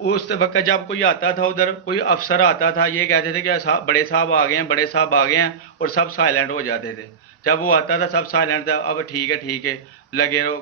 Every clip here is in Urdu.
اس وقت جب کوئی آتا تھا ادھر، کوئی افسر آتا تھا، یہ کہتے تھے کہ بڑے صاحب آ گئے ہیں، بڑے صاحب آ گئے ہیں، اور سب سائلنٹ ہو جاتے تھے. جب وہ آتا تھا سب سائلنٹ تھا. اب ٹھیک ہے لگے رہو،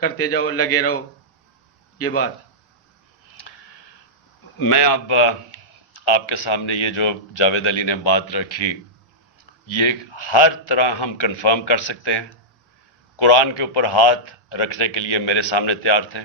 کرتے جاؤ، لگے رہو. یہ بات میں اب آپ کے سامنے یہ جو جاوید علی نے بات رکھی، یہ ہر طرح ہم کنفرم کر سکتے ہیں. قرآن کے اوپر ہاتھ رکھنے کے لیے میرے سامنے تیار تھے.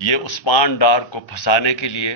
یہ عثمان ڈار کو پھنسانے کے لیے،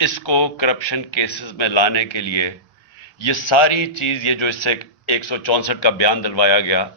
اس کو کرپشن کیسز میں لانے کے لیے، یہ ساری چیز، یہ جو اس سے 164 کا بیان دلوایا گیا،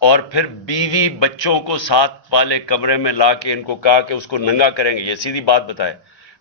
اور پھر بیوی بچوں کو ساتھ والے کمرے میں لا کے ان کو کہا کہ اس کو ننگا کریں گے. یہ سیدھی بات بتائے،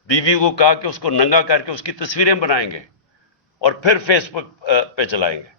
بیوی کو کہا کہ اس کو ننگا کر کے اس کی تصویریں بنائیں گے اور پھر فیس بک پہ چلائیں گے.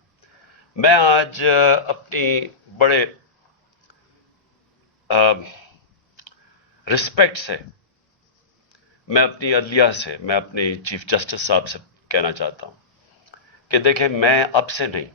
میں آج اپنی بڑے رسپیکٹ سے، میں اپنی عدلیہ سے، میں اپنی چیف جسٹس صاحب سے کہنا چاہتا ہوں کہ دیکھیں، میں اب سے نہیں،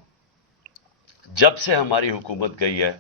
جب سے ہماری حکومت گئی ہے،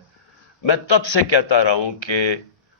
میں تب سے کہتا رہا ہوں کہ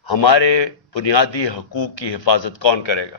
ہمارے بنیادی حقوق کی حفاظت کون کرے گا.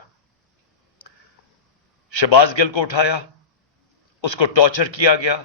شہباز گل کو اٹھایا، اس کو ٹارچر کیا گیا،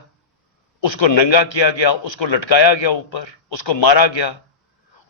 اس کو ننگا کیا گیا، اس کو لٹکایا گیا اوپر، اس کو مارا گیا.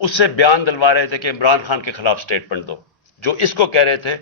اس سے بیان دلوا رہے تھے کہ عمران خان کے خلاف سٹیٹمنٹ دو، جو اس کو کہہ رہے تھے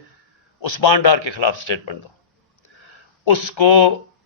عثمان ڈار کے خلاف سٹیٹمنٹ دو. اس کو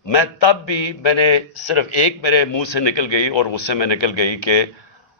میں تب بھی، میں نے صرف ایک میرے منہ سے نکل گئی اور غصے میں نکل گئی کہ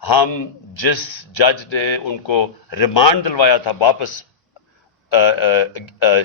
ہم جس جج نے ان کو ریمانڈ دلوایا تھا واپس،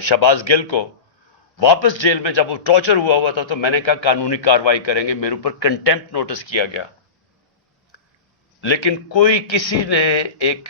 شہباز گل کو واپس جیل میں، جب وہ ٹارچر ہوا تھا تو میں نے کہا قانونی کارروائی کریں گے. میرے اوپر کنٹیمپٹ نوٹس کیا گیا، لیکن کوئی کسی نے ایک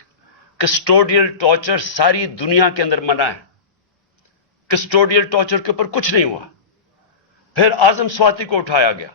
کسٹوڈیل ٹارچر ساری دنیا کے اندر منع ہے، کسٹوڈیل ٹارچر کے اوپر کچھ نہیں ہوا. پھر اعظم سواتی کو اٹھایا گیا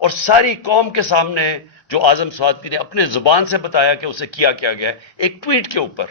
اور ساری قوم کے سامنے جو اعظم سواتی نے اپنے زبان سے بتایا کہ اسے کیا گیا ہے، ایک ٹویٹ کے اوپر،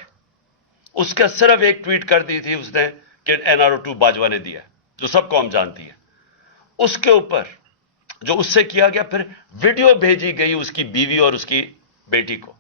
اس کا صرف ایک ٹویٹ کر دی تھی اس نے کہ NRO2 باجوہ نے دیا، جو سب قوم جانتی ہے. اس کے اوپر جو اس سے کیا گیا، پھر ویڈیو بھیجی گئی اس کی بیوی اور اس کی بیٹی کو.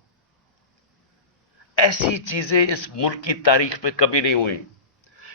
ایسی چیزیں اس ملک کی تاریخ میں کبھی نہیں ہوئی،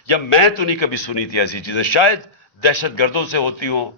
یا میں تو نہیں کبھی سنی تھی ایسی چیزیں. شاید دہشت گردوں سے ہوتی ہوں،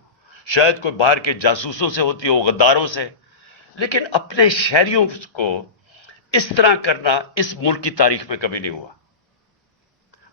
شاید کوئی باہر کے جاسوسوں سے ہوتی ہو، غداروں سے، لیکن اپنے شہریوں کو اس طرح کرنا اس ملک کی تاریخ میں کبھی نہیں ہوا.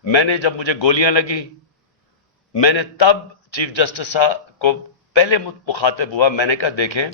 میں نے، جب مجھے گولیاں لگی، میں نے تب چیف جسٹس صاحب کو پہلے مخاطب ہوا. میں نے کہا دیکھیں،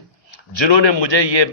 جنہوں نے مجھے یہ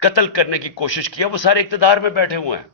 قتل کرنے کی کوشش کیا وہ سارے اقتدار میں بیٹھے ہوئے ہیں.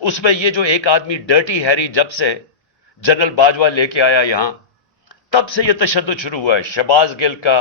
اس میں یہ جو ایک آدمی ڈرٹی ہیری جب سے جنرل باجوہ لے کے آیا یہاں، تب سے یہ تشدد شروع ہوا ہے. شہباز گل کا،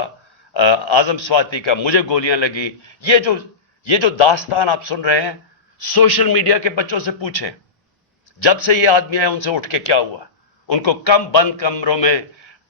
اعظم سواتی کا، مجھے گولیاں لگی. یہ جو داستان آپ سن رہے ہیں، سوشل میڈیا کے بچوں سے پوچھیں، جب سے یہ آدمی آئے ان سے اٹھ کے کیا ہوا. ان کو بند کمروں میں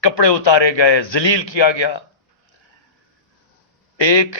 کپڑے اتارے گئے، ذلیل کیا گیا. ایک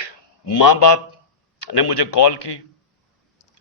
ماں باپ نے مجھے کال کی،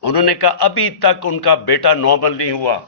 انہوں نے کہا ابھی تک ان کا بیٹا نارمل نہیں ہوا.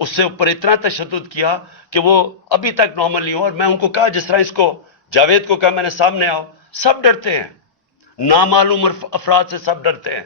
اس سے اوپر اتنا تشدد کیا کہ وہ ابھی تک نارمل نہیں ہوا. اور میں ان کو کہا، جس طرح اس کو جاوید کو کہا میں نے، سامنے آؤ. سب ڈرتے ہیں، نامعلوم افراد سے سب ڈرتے ہیں،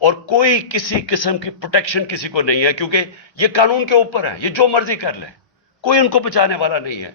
اور کوئی کسی قسم کی پروٹیکشن کسی کو نہیں ہے، کیونکہ یہ قانون کے اوپر ہے، یہ جو مرضی کر لیں، کوئی ان کو بچانے والا نہیں ہے.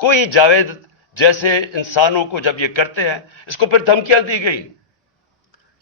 کوئی جاوید جیسے انسانوں کو جب یہ کرتے ہیں، اس کو پھر دھمکیاں دی گئی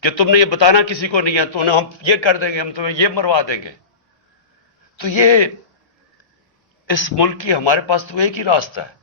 کہ تم نے یہ بتانا کسی کو نہیں ہے، تو ہم یہ کر دیں گے، ہم تمہیں یہ مروا دیں گے. تو یہ اس ملک کی، ہمارے پاس تو ایک ہی راستہ ہے،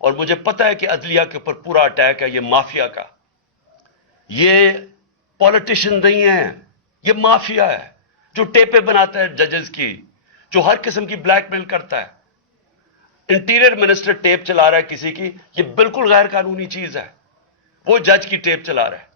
اور مجھے پتا ہے کہ عدلیہ کے اوپر پورا اٹیک ہے یہ مافیا کا. یہ پولیٹیشین نہیں ہے، یہ مافیا ہے جو ٹیپیں بناتا ہے ججز کی، جو ہر قسم کی بلیک میل کرتا ہے. انٹیریئر منسٹر ٹیپ چلا رہا ہے کسی کی، یہ بالکل غیر قانونی چیز ہے. وہ جج کی ٹیپ چلا رہا ہے،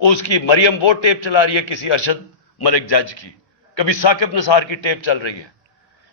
وہ اس کی مریم وہ ٹیپ چلا رہی ہے کسی ارشد ملک جج کی، کبھی ثاقب نثار کی ٹیپ چل رہی ہے.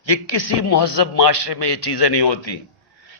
یہ کسی مہذب معاشرے میں یہ چیزیں نہیں ہوتی.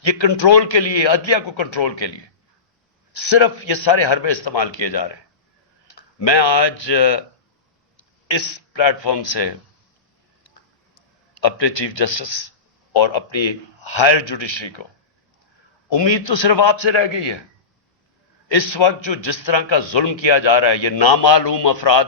یہ کنٹرول کے لیے، عدلیہ کو کنٹرول کے لیے صرف یہ سارے حربے استعمال کیے جا رہے ہیں. میں آج اس پلیٹ فارم سے اپنے چیف جسٹس اور اپنی ہائر جوڈیشری کو، امید تو صرف آپ سے رہ گئی ہے. اس وقت جو جس طرح کا ظلم کیا جا رہا ہے، یہ نامعلوم افراد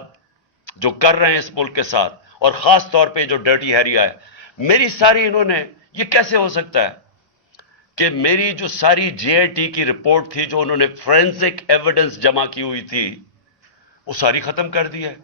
جو کر رہے ہیں اس ملک کے ساتھ، اور خاص طور پہ جو ڈرٹی ہیری ہے، میری ساری انہوں نے, یہ کیسے ہو سکتا ہے کہ میری جو ساری جے آئی ٹی کی رپورٹ تھی, جو انہوں نے فورینسک ایویڈنس جمع کی ہوئی تھی, وہ ساری ختم کر دی ہے.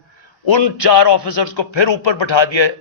ان 4 آفیسرز کو پھر اوپر بٹھا دیا ہے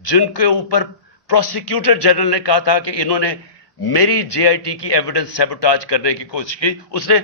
جن کے اوپر پروسیکیوٹر جنرل نے کہا تھا کہ انہوں نے میری جے آئی ٹی کی ایویڈنس سیبوٹاج کرنے کی کوشش کی. اس نے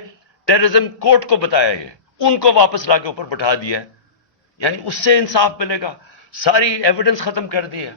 ٹیررزم کورٹ کو بتایا ہے, ان کو واپس لا کے اوپر بٹھا دیا ہے. یعنی اس سے انصاف ملے گا؟ ساری ایویڈنس ختم کر دی ہے,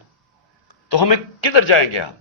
تو ہمیں کدھر جائیں گے ہم؟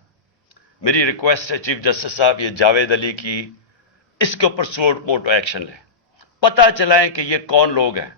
میری ریکویسٹ ہے چیف جسٹس صاحب, یہ جاوید علی کی, اس کے اوپر سوٹ موٹو ایکشن لیں, پتہ چلائیں کہ یہ کون لوگ ہیں.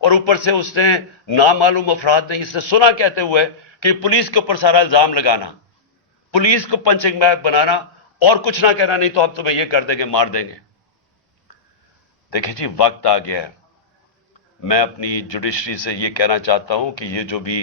اور اوپر سے اس نے نامعلوم افراد نے, اس نے سنا کہتے ہوئے کہ پولیس کے اوپر سارا الزام لگانا, پولیس کو پنچنگ بیگ بنانا اور کچھ نہ کہنا, نہیں تو اب تمہیں یہ کر دیں گے, مار دیں گے. دیکھیں جی, وقت آ گیا ہے. میں اپنی جوڈیشری سے یہ کہنا چاہتا ہوں کہ یہ جو بھی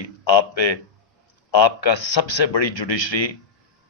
آپ کا سب سے بڑی جوڈیشری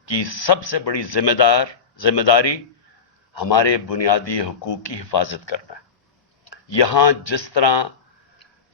کی سب سے بڑی ذمہ داری ہمارے بنیادی حقوق کی حفاظت کرنا ہے. یہاں جس طرح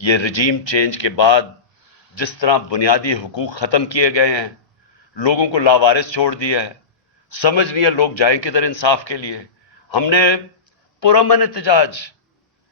یہ رجیم چینج کے بعد جس طرح بنیادی حقوق ختم کیے گئے ہیں, لوگوں کو لاوارث چھوڑ دیا ہے, سمجھ نہیں ہے لوگ جائیں کدھر انصاف کے لیے. ہم نے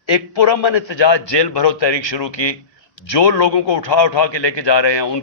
ایک پرامن احتجاج جیل بھرو تحریک شروع کی. جو لوگوں کو اٹھا کے لے کے جا رہے ہیں, ان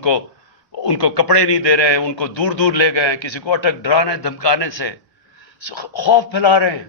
کو کپڑے نہیں دے رہے ہیں, ان کو دور دور لے گئے ہیں, کسی کو اٹک ڈرانے دھمکانے سے خوف پھیلا رہے ہیں.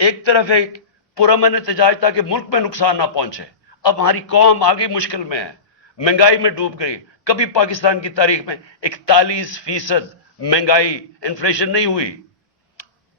ایک طرف ایک پرامن احتجاج تاکہ ملک میں نقصان نہ پہنچے. اب ہماری قوم آگے مشکل میں ہے, مہنگائی میں ڈوب گئی. کبھی پاکستان کی تاریخ میں 41% مہنگائی انفلیشن نہیں ہوئی,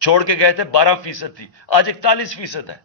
چھوڑ کے گئے تھے 12% تھی, آج 41% ہے.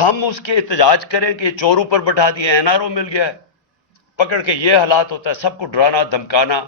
ہم اس کے احتجاج کریں کہ چور اوپر بٹھا دیے, این آر او مل گیا ہے, پکڑ کے یہ حالات ہوتا ہے, سب کو ڈرانا دھمکانا,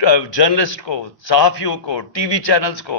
جرنلسٹ کو, صحافیوں کو, ٹی وی چینلز کو.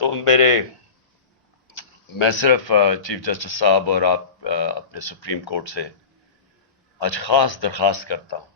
تو میں صرف چیف جسٹس صاحب اور آپ اپنے سپریم کورٹ سے آج خاص درخواست کرتا ہوں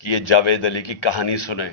کہ یہ جاوید علی کی کہانی سنیں,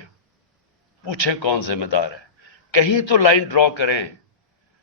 پوچھیں کون ذمہ دار ہے, کہیں تو لائن ڈرا کریں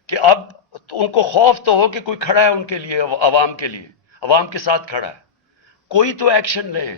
کہ اب ان کو خوف تو ہو کہ کوئی کھڑا ہے ان کے لیے, عوام کے لیے, عوام کے ساتھ کھڑا ہے. کوئی تو ایکشن لیں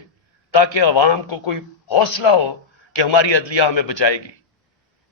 تاکہ عوام کو کوئی حوصلہ ہو کہ ہماری عدلیہ ہمیں بچائے گی.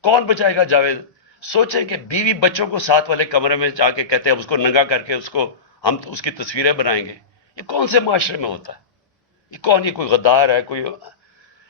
کون بچائے گا جاوید؟ سوچیں کہ بیوی بچوں کو ساتھ والے کمرے میں جا کے کہتے ہیں اس کو ننگا کر کے ہم اس کی تصویریں بنائیں گے. یہ کون سے معاشرے میں ہوتا ہے؟ یہ کوئی غدار ہے, کوئی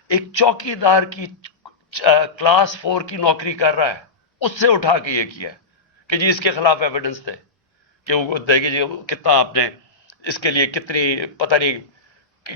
ایک چوکی دار کی کلاس 4 کی نوکری کر رہا ہے, اس سے اٹھا کے یہ کیا ہے کہ جی اس کے خلاف ایویڈنس دے, کہ وہ دے گی جی کتنا آپ نے اس کے لیے کتنی, پتہ نہیں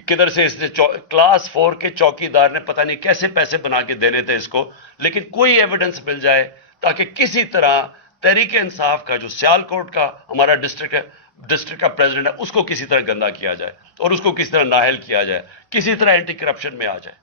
کدھر سے اس نے کلاس 4 کے چوکی دار نے پتہ نہیں کیسے پیسے بنا کے دینے تھے اس کو, لیکن کوئی ایویڈنس مل جائے تاکہ کسی طرح تحریک انصاف کا جو سیال کوٹ کا ہمارا ڈسٹرکٹ کا پریزیڈنٹ ہے, اس کو کسی طرح گندا کیا جائے اور اس کو کسی طرح نااہل کیا جائے, کسی طرح اینٹی کرپشن میں آ جائے.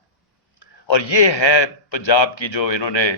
اور یہ ہے پنجاب کی جو انہوں نے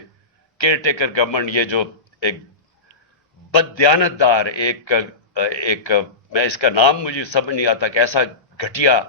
کیئر ٹیکر گورنمنٹ, یہ جو ایک بددیانت دار ایک میں اس کا نام مجھے سمجھ نہیں آتا کہ ایسا گھٹیا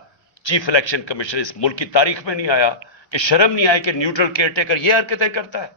چیف الیکشن کمیشن اس ملک کی تاریخ میں نہیں آیا, کہ شرم نہیں آئی کہ نیوٹرل کیئر ٹیکر یہ حرکتیں کرتا ہے.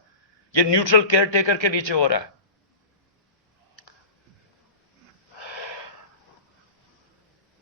یہ نیوٹرل کیئر ٹیکر کے نیچے ہو رہا ہے.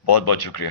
بہت بہت شکریہ.